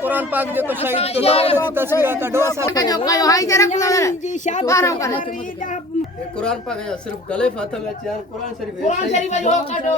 कुरान पाक जेको शहीद तस्वीर कढो कुरान पाक सिर्फ गले फाथ में चार कुरान शरीफ जो कढो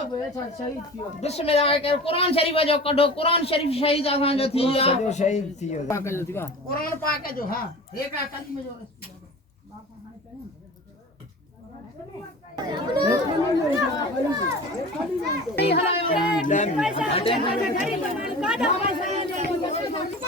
बिस्मिल्लाह के कुरान शरीफ जो कढो कुरान शरीफ शहीद आसान जो थी सजो शहीद थी पाक जो थी कुरान पाक जो हां एक कलमे जो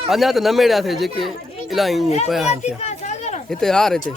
अञा तो न मेड़ा थे जेके इलाही पया आहिनि हिते हार हिते